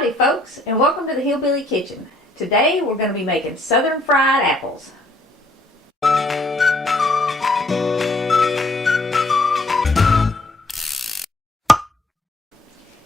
Howdy folks, and welcome to the Hillbilly Kitchen. Today we're going to be making southern fried apples.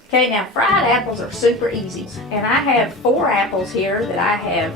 Okay, now fried apples are super easy, and I have 4 apples here that I have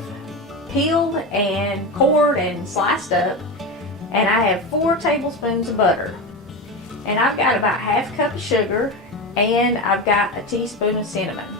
peeled and cored and sliced up, and I have 4 tablespoons of butter, and I've got about half a cup of sugar, and I've got a teaspoon of cinnamon.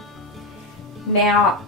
Now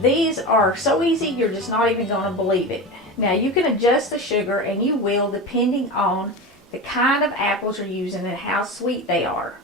these are so easy you're just not even going to believe it. Now you can adjust the sugar, and you will, depending on the kind of apples you're using and how sweet they are.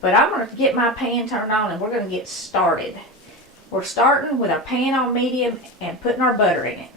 But I'm going to get my pan turned on and we're going to get started. We're starting with our pan on medium and putting our butter in it.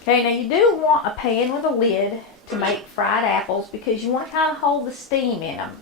Okay, now you do want a pan with a lid to make fried apples because you want to kind of hold the steam in them.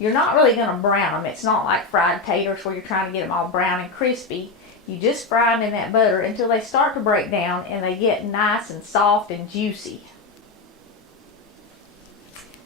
You're not really going to brown them. It's not like fried taters where you're trying to get them all brown and crispy. You just fry them in that butter until they start to break down and they get nice and soft and juicy.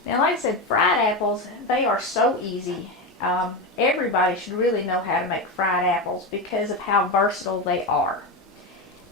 Now, like I said, fried apples, they are so easy. Everybody should really know how to make fried apples because of how versatile they are.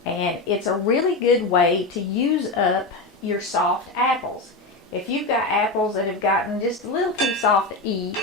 And it's a really good way to use up your soft apples. If you've got apples that have gotten just a little too soft to eat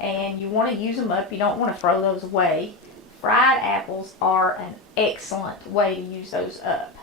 and you want to use them up, you don't want to throw those away, fried apples are an excellent way to use those up.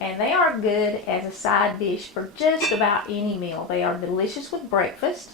And they are good as a side dish for just about any meal. They are delicious with breakfast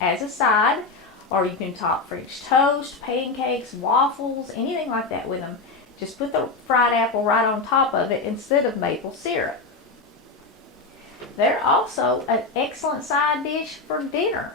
as a side, or you can top French toast, pancakes, waffles, anything like that with them. Just put the fried apple right on top of it instead of maple syrup. They're also an excellent side dish for dinner.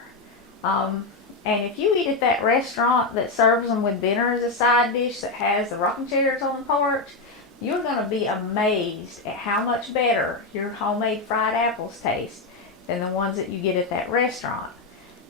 And if you eat at that restaurant that serves them with dinner as a side dish that has the rocking chairs on the porch, you're going to be amazed at how much better your homemade fried apples taste than the ones that you get at that restaurant.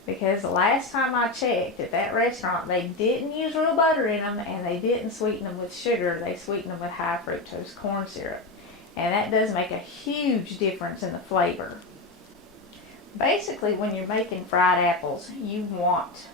Because the last time I checked at that restaurant, they didn't use real butter in them and they didn't sweeten them with sugar. They sweetened them with high fructose corn syrup. And that does make a huge difference in the flavor. Basically, when you're making fried apples, you want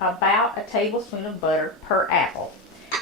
about a tablespoon of butter per apple.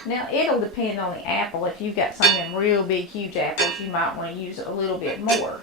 Now, it'll depend on the apple. If you've got some of them real big, huge apples, you might want to use a little bit more.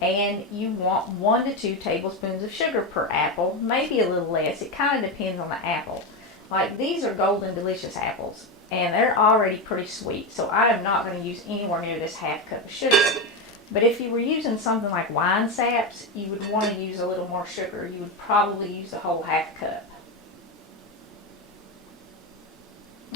And you want 1 to 2 tablespoons of sugar per apple, maybe a little less. It kind of depends on the apple. Like, these are Golden Delicious apples, and they're already pretty sweet, so I am not going to use anywhere near this half cup of sugar. But if you were using something like wine saps, you would want to use a little more sugar. You would probably use the whole half cup.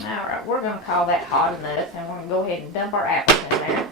Alright, we're going to call that hot enough, and we're going to go ahead and dump our apples in there.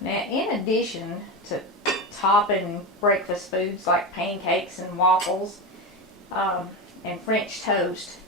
Now, in addition to topping breakfast foods like pancakes and waffles and French toast,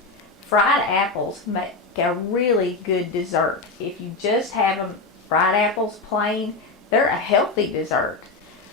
fried apples make a really good dessert. If you just have them fried apples plain, they're a healthy dessert.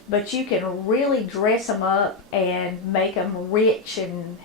But you can really dress them up and make them rich and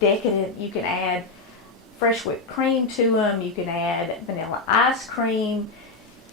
decadent. You can add fresh whipped cream to them. You can add vanilla ice cream.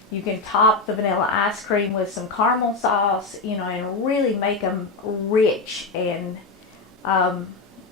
You can top the vanilla ice cream with some caramel sauce, and really make them rich and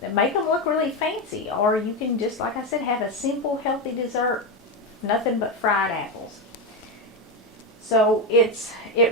make them look really fancy. Or you can just, like I said, have a simple, healthy dessert, nothing but fried apples. So it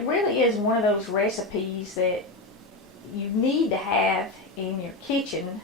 really is one of those recipes that you need to have in your kitchen,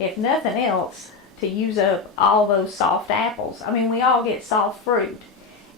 if nothing else, to use up all those soft apples. I mean, we all get soft fruit.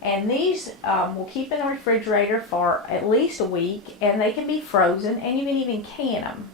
And these will keep in the refrigerator for at least a week, and they can be frozen, and you can even can them.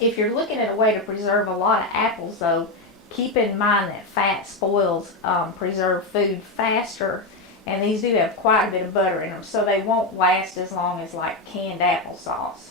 If you're looking at a way to preserve a lot of apples, though, keep in mind that fat spoils preserved food faster. And these do have quite a bit of butter in them, so they won't last as long as like canned applesauce.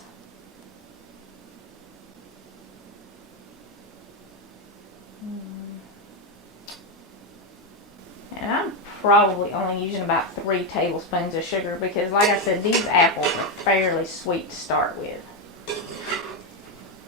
And I'm probably only using about 3 tablespoons of sugar because, like I said, these apples are fairly sweet to start with.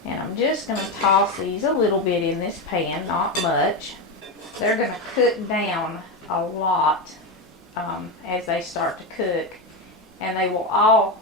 And I'm just going to toss these a little bit in this pan, not much. They're going to cook down a lot as they start to cook, and they will all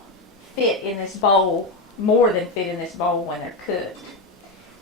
fit in this bowl more than fit in this bowl when they're cooked.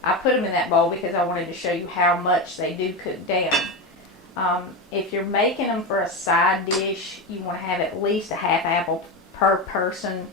I put them in that bowl because I wanted to show you how much they do cook down. If you're making them for a side dish, you want to have at least a half apple per person,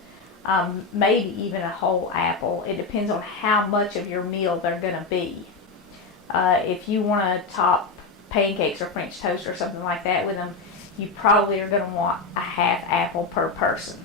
maybe even a whole apple. It depends on how much of your meal they're going to be. If you want to top pancakes or French toast or something like that with them, you probably are going to want a half apple per person.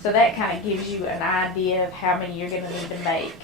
So that kind of gives you an idea of how many you're going to need to make.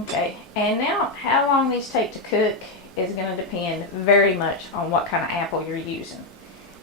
Okay, and now how long these take to cook is going to depend very much on what kind of apple you're using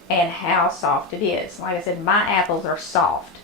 and how soft it is. Like I said, my apples are soft.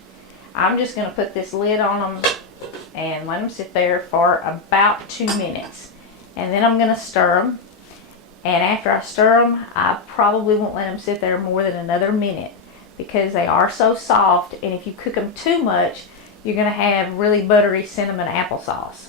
I'm just going to put this lid on them and let them sit there for about 2 minutes. And then I'm going to stir them. And after I stir them, I probably won't let them sit there more than another minute because they are so soft, and if you cook them too much, you're going to have really buttery cinnamon applesauce.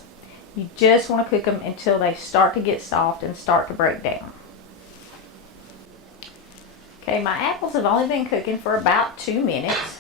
You just want to cook them until they start to get soft and start to break down. Okay, my apples have only been cooking for about 2 minutes,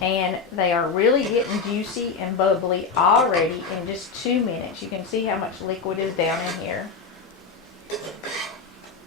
and they are really getting juicy and bubbly already in just 2 minutes. You can see how much liquid is down in here.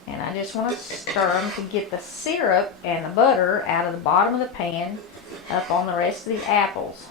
And I just want to stir them to get the syrup and the butter out of the bottom of the pan up on the rest of the apples.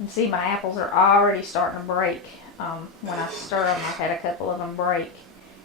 You can see my apples are already starting to break. When I stir them, I've had a couple of them break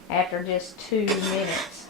after just 2 minutes.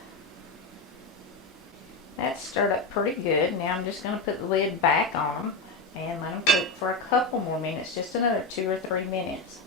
That's stirred up pretty good. Now I'm just going to put the lid back on them and let them cook for a couple more minutes, just another 2 or 3 minutes.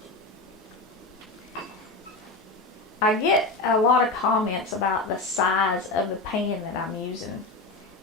I get a lot of comments about the size of the pan that I'm using,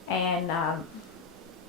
and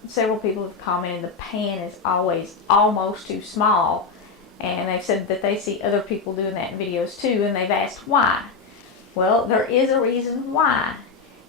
several people have commented the pan is always almost too small, and they've said that they see other people doing that in videos too, and they've asked why. Well, there is a reason why.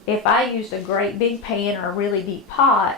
If I used a great big pan or a really deep pot,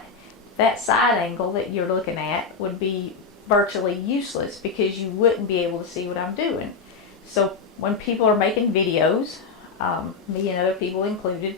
that side angle that you're looking at would be virtually useless because you wouldn't be able to see what I'm doing. So when people are making videos, me and other people included,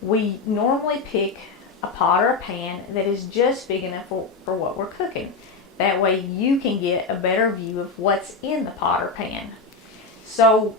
we normally pick a pot or a pan that is just big enough for what we're cooking. That way you can get a better view of what's in the pot or pan. So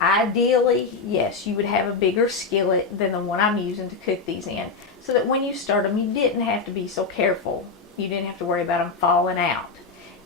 ideally, yes, you would have a bigger skillet than the one I'm using to cook these in, so that when you start them, you didn't have to be so careful. You didn't have to worry about them falling out.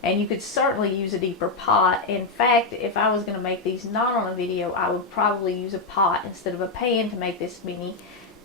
And you could certainly use a deeper pot. In fact, if I was going to make these not on a video, I would probably use a pot instead of a pan to make this mini,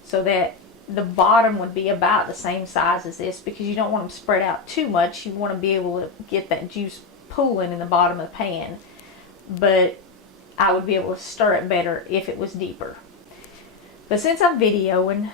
so that the bottom would be about the same size as this, because you don't want them spread out too much. You want to be able to get that juice pooling in the bottom of the pan. But I would be able to stir it better if it was deeper. But since I'm videoing,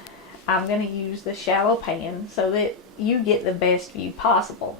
I'm going to use the shallow pan so that you get the best view possible.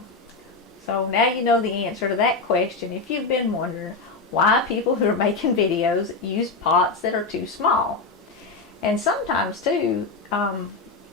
So now you know the answer to that question if you've been wondering why people who are making videos use pots that are too small. And sometimes too,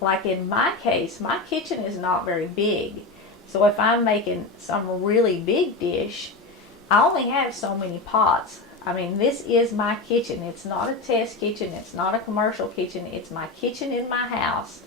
like in my case, my kitchen is not very big. So if I'm making some really big dish, I only have so many pots. I mean, this is my kitchen. It's not a test kitchen. It's not a commercial kitchen. It's my kitchen in my house.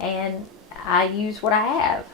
And I use what I have.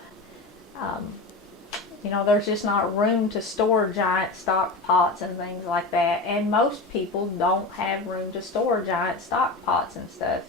You know, there's just not room to store giant stock pots and things like that. And most people don't have room to store giant stock pots and stuff.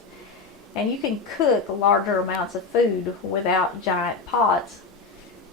And you can cook larger amounts of food without giant pots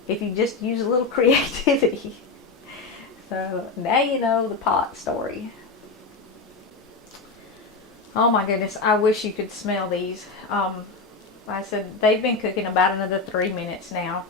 if you just use a little creativity. So now you know the pot story. Oh my goodness, I wish you could smell these. Like I said, they've been cooking about another 3 minutes now.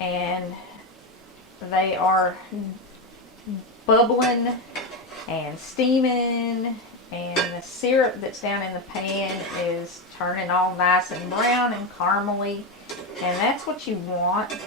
And they are bubbling and steaming, and the syrup that's down in the pan is turning all nice and brown and caramely, and that's what you want.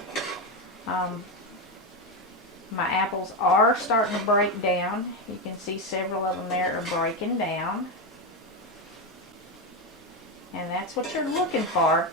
My apples are starting to break down. You can see several of them there are breaking down, and that's what you're looking for.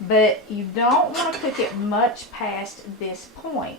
But you don't want to cook it much past this point,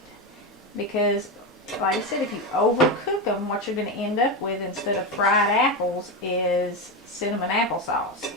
because like I said, if you overcook them, what you're going to end up with instead of fried apples is cinnamon applesauce.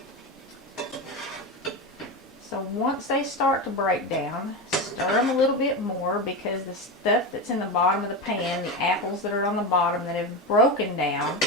So once they start to break down, stir them a little bit more because the stuff that's in the bottom of the pan, the apples that are on the bottom that have broken down,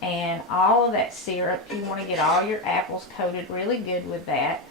and all of that syrup, you want to get all your apples coated really good with that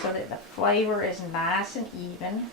so that the flavor is nice and even.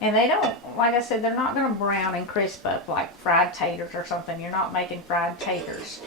And they don't, like I said, they're not going to brown and crisp up like fried taters or something. You're not making fried taters.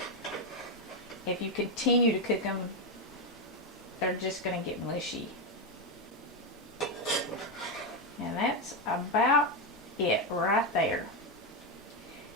If you continue to cook them, they're just going to get mushy. And that's about it right there.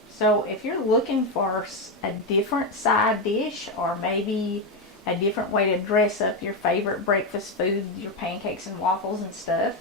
So if you're looking for a different side dish, or maybe a different way to dress up your favorite breakfast food, your pancakes and waffles and stuff,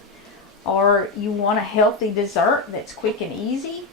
or you want a healthy dessert that's quick and easy,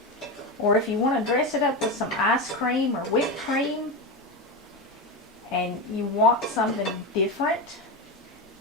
or if you want to dress it up with some ice cream or whipped cream and you want something different,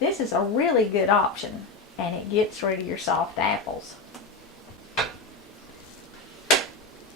this is a really good option, and it gets rid of your soft apples.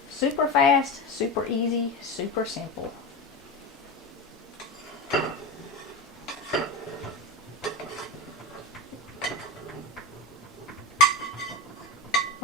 Super fast, super easy, super simple.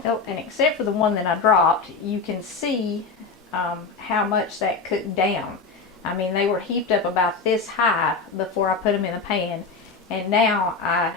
Well, and except for the one that I dropped, you can see how much that cooked down. I mean, they were heaped up about this high before I put them in the pan, and now I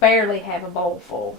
barely have a bowl full.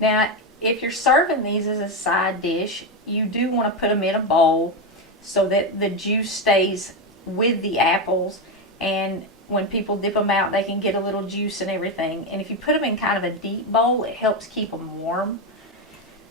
Now, if you're serving these as a side dish, you do want to put them in a bowl so that the juice stays with the apples, and when people dip them out, they can get a little juice and everything. And if you put them in kind of a deep bowl, it helps keep them warm.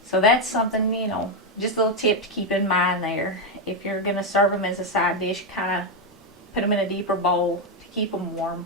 So that's something, you know, just a little tip to keep in mind there. If you're going to serve them as a side dish, kind of put them in a deeper bowl to keep them warm.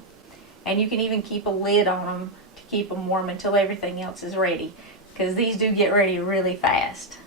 And you can even keep a lid on them to keep them warm until everything else is ready, because these do get ready really fast.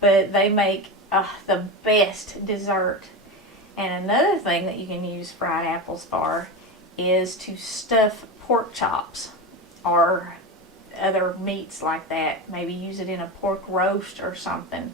But they make the best dessert. And another thing that you can use fried apples for is to stuff pork chops or other meats like that. Maybe use it in a pork roast or something.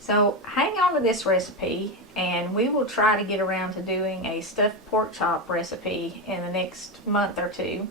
So hang on to this recipe, and we will try to get around to doing a stuffed pork chop recipe in the next month or two.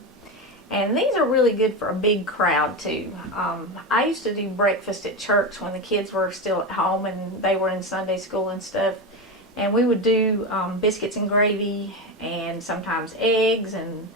And these are really good for a big crowd too. I used to do breakfast at church when the kids were still at home and they were in Sunday school and stuff. And we would do biscuits and gravy and sometimes eggs. And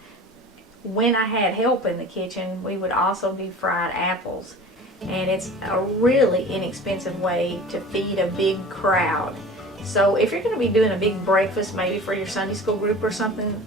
when I had help in the kitchen, we would also do fried apples. And it's a really inexpensive way to feed a big crowd. So if you're going to be doing a big breakfast, maybe for your Sunday school group or something,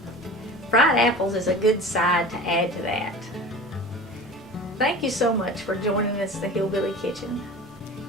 fried apples is a good side to add to that. Thank you so much for joining us at the Hillbilly Kitchen.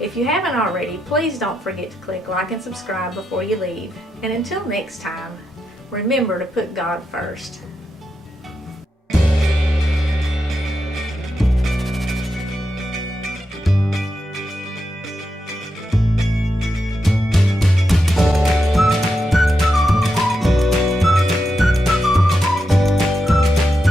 If you haven't already, please don't forget to click like and subscribe before you leave. And until next time, remember to put God first.